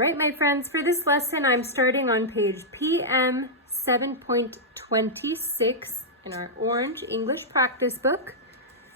right, my friends, for this lesson, I'm starting on page PM 7.26 in our orange English practice book.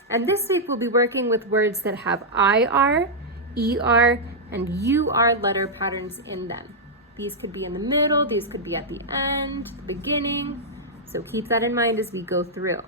And this week we'll be working with words that have IR, ER, and UR letter patterns in them. These could be in the middle, these could be at the end, the beginning. So keep that in mind as we go through.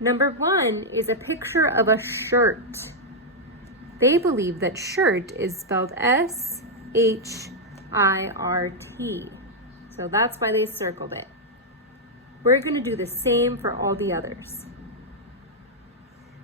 Number 1 is a picture of a shirt. They believe that shirt is spelled S-H-I-R-T. So that's why they circled it. We're going to do the same for all the others.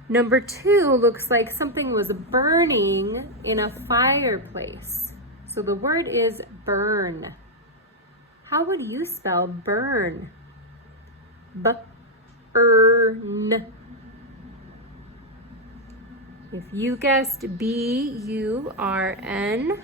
Number 2 looks like something was burning in a fireplace. So the word is burn. How would you spell burn? B-er-n. If you guessed B-U-R-N,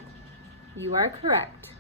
you are correct.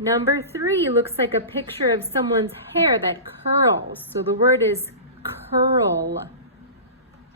Number 3 looks like a picture of someone's hair that curls. So the word is curl.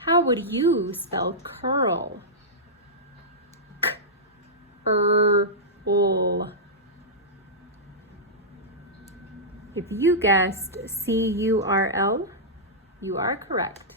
How would you spell curl? K-er-l. If you guessed C-U-R-L, you are correct.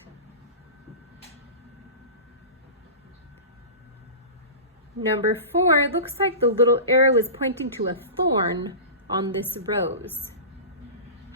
Number 4, it looks like the little arrow is pointing to a thorn on this rose.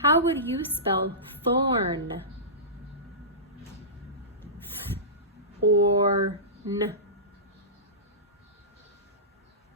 How would you spell thorn? Th-or-n.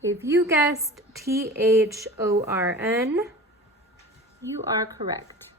If you guessed T-H-O-R-N, you are correct.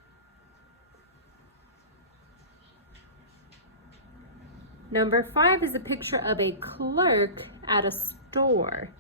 Number 5 is a picture of a clerk at a store.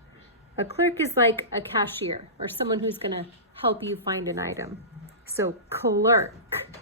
A clerk is like a cashier or someone who's going to help you find an item. So clerk.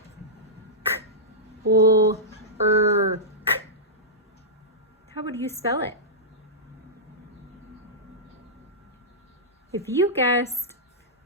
K-l-er-k. How would you spell it? If you guessed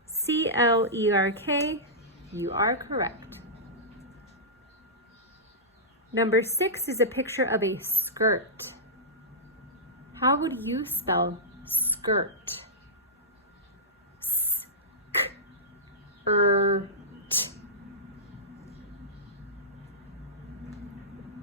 C-L-E-R-K, you are correct. Number 6 is a picture of a skirt. How would you spell skirt? S-k-er-t.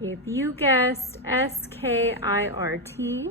If you guessed S-K-I-R-T,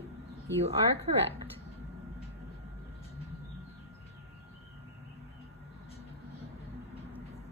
you are correct.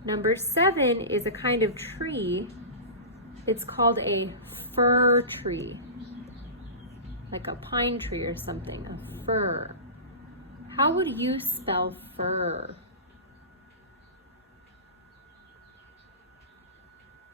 Number 7 is a kind of tree. It's called a fir tree, like a pine tree or something, a fir. How would you spell fir?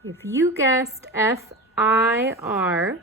If you guessed F-I-R,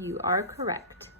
you are correct.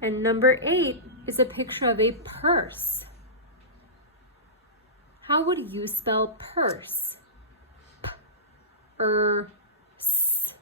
And number 8 is a picture of a purse. How would you spell purse? P-er-s.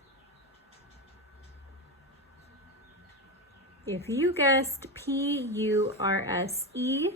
If you guessed P-U-R-S-E,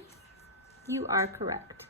you are correct.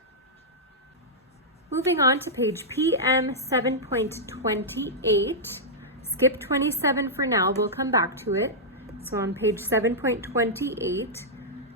Moving on to page PM 7.28. Skip 27 for now, we'll come back to it. So on page 7.28,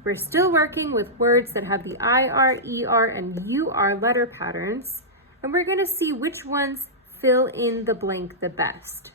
we're still working with words that have the IR, ER, and UR letter patterns, and we're going to see which ones fill in the blank the best.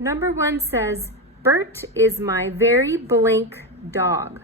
Number 1 says, Bert is my very blank dog.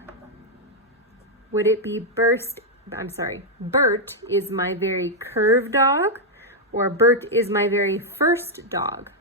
Would it be Bert is my very curved dog, or Bert is my very first dog?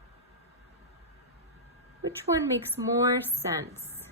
Which one makes more sense?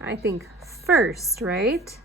I think first, right?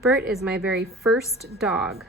Bert is my very first dog.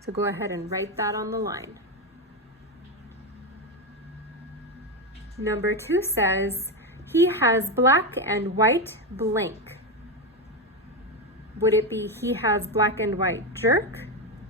So go ahead and write that on the line. Number 2 says, he has black and white blank. Would it be he has black and white jerk,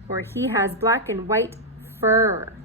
or he has black and white fur?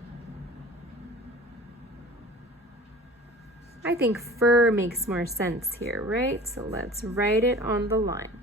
I think fur makes more sense here, right? So let's write it on the line.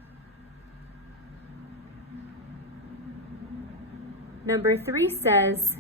Number 3 says,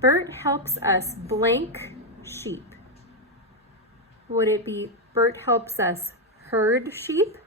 Bert helps us blank sheep. Would it be Bert helps us herd sheep?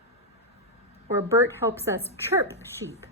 Or Bert helps us chirp sheep?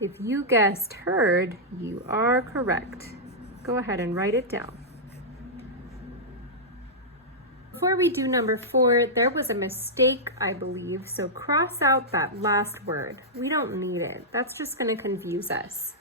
If you guessed herd, you are correct. Go ahead and write it down. Before we do number 4, there was a mistake, I believe, so cross out that last word. We don't need it. That's just going to confuse us.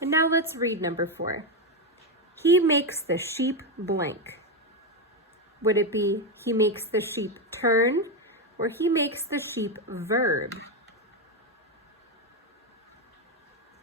And now let's read number 4. He makes the sheep blank. Would it be he makes the sheep turn, or he makes the sheep verb?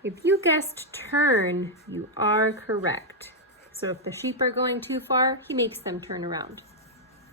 If you guessed turn, you are correct. So if the sheep are going too far, he makes them turn around.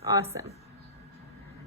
Awesome.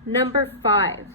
Number 5.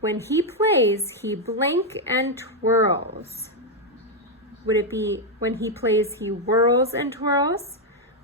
When he plays, he blank and twirls. Would it be when he plays, he whirls and twirls?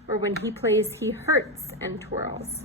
Or when he plays, he hurts and twirls?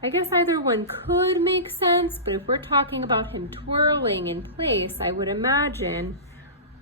I guess either one could make sense, but if we're talking about him twirling in place, I would imagine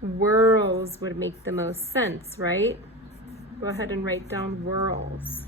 whirls would make the most sense, right? Go ahead and write down whirls.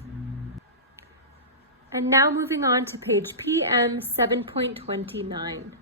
And now moving on to page PM 7.29.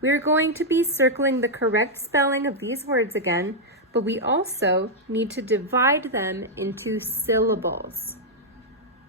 We're going to be circling the correct spelling of these words again, but we also need to divide them into syllables.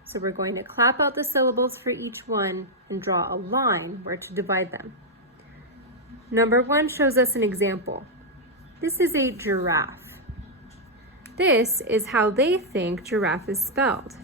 So we're going to clap out the syllables for each one and draw a line where to divide them. Number 1 shows us an example. This is a giraffe. This is how they think giraffe is spelled.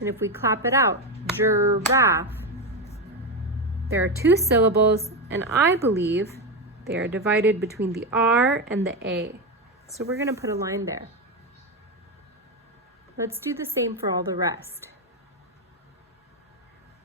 And if we clap it out, giraffe, there are 2 syllables, and I believe they are divided between the R and the A. So we're going to put a line there. Let's do the same for all the rest.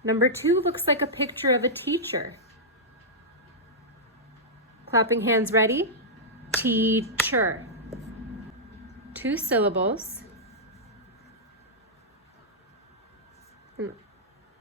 Number 2 looks like a picture of a teacher. Clapping hands ready? Teacher. 2 syllables.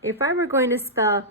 If I were going to spell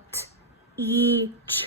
teacher,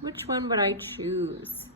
which one would I choose?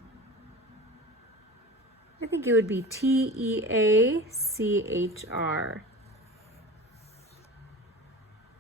I think it would be Teachr.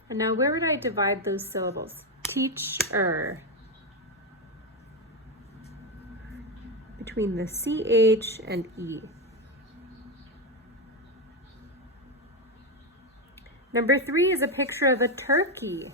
And now where would I divide those syllables? Teacher. Between the CH and E. Number 3 is a picture of a turkey.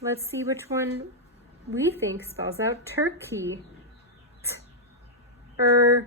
Let's see which one we think spells out turkey. T-er-k-e.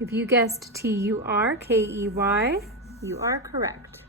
If you guessed T-U-R-K-E-Y, you are correct.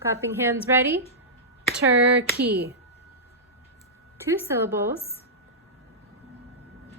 Clapping hands ready? Turkey. 2 syllables.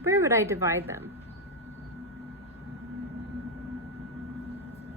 Where would I divide them?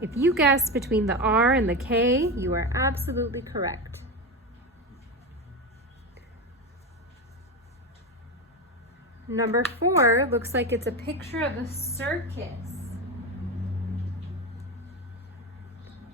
If you guessed between the R and the K, you are absolutely correct. Number 4 looks like it's a picture of a circus.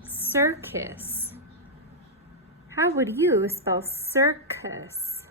Circus. How would you spell circus?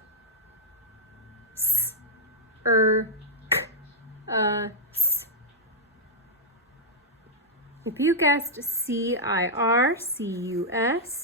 S-er-k-us. If you guessed C-I-R-C-U-S,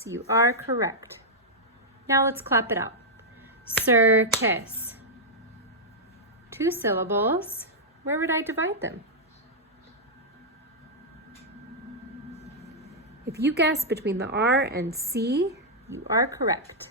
you are correct. Now let's clap it out. Circus. 2 syllables. Where would I divide them? If you guessed between the R and C, you are correct.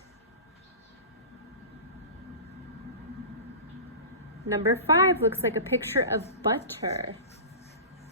Number 5 looks like a picture of butter.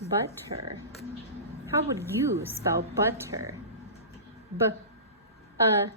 Butter. How would you spell butter? B-a-t-er.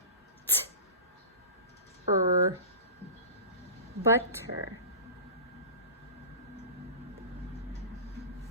Butter.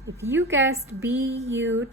If you guessed B-U-T-T-E-R,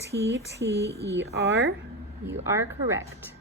you are correct.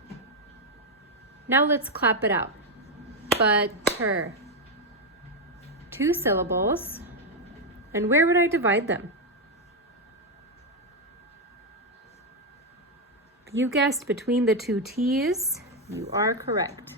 Now let's clap it out. Butter. 2 syllables. And where would I divide them? You guessed between the 2 T's, You are correct.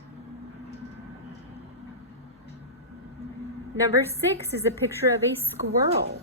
Number 6 is a picture of a squirrel.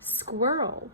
Squirrel.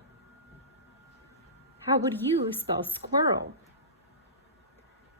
How would you spell squirrel?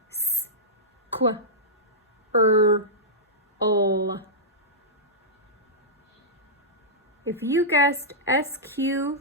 S-Q-R-L. If you guessed S-Q-U-I-R-R-E-L,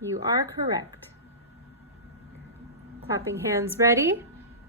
you are correct. Clapping hands ready.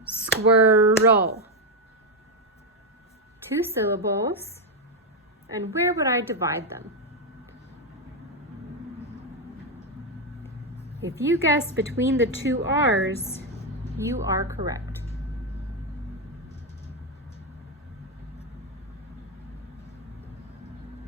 Squirrel. 2 syllables. And where would I divide them? If you guessed between the 2 R's, you are correct.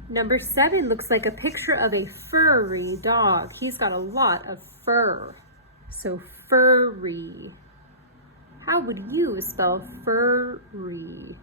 Number 7 looks like a picture of a furry dog. He's got a lot of fur. So furry. How would you spell furry?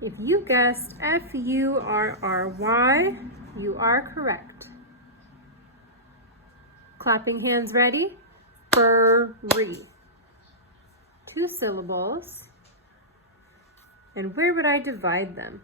If you guessed F-U-R-R-Y, you are correct. Clapping hands ready. Furry. 2 syllables. And where would I divide them?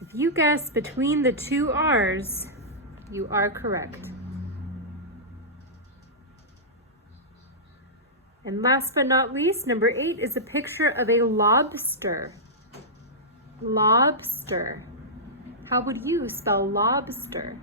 If you guessed between the 2 R's, you are correct. And last but not least, number 8 is a picture of a lobster. Lobster. How would you spell lobster?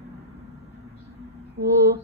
L-O-B-S-T-E-R.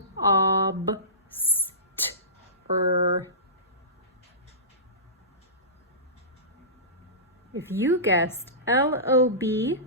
If you guessed L-O-B-S-T-E-R,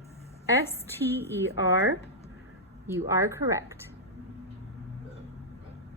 you are correct.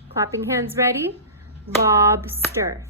Clapping hands ready. Lobster.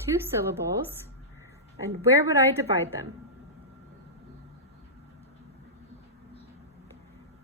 2 syllables. And where would I divide them?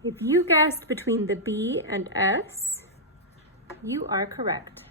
If you guessed between the B and S, you are correct.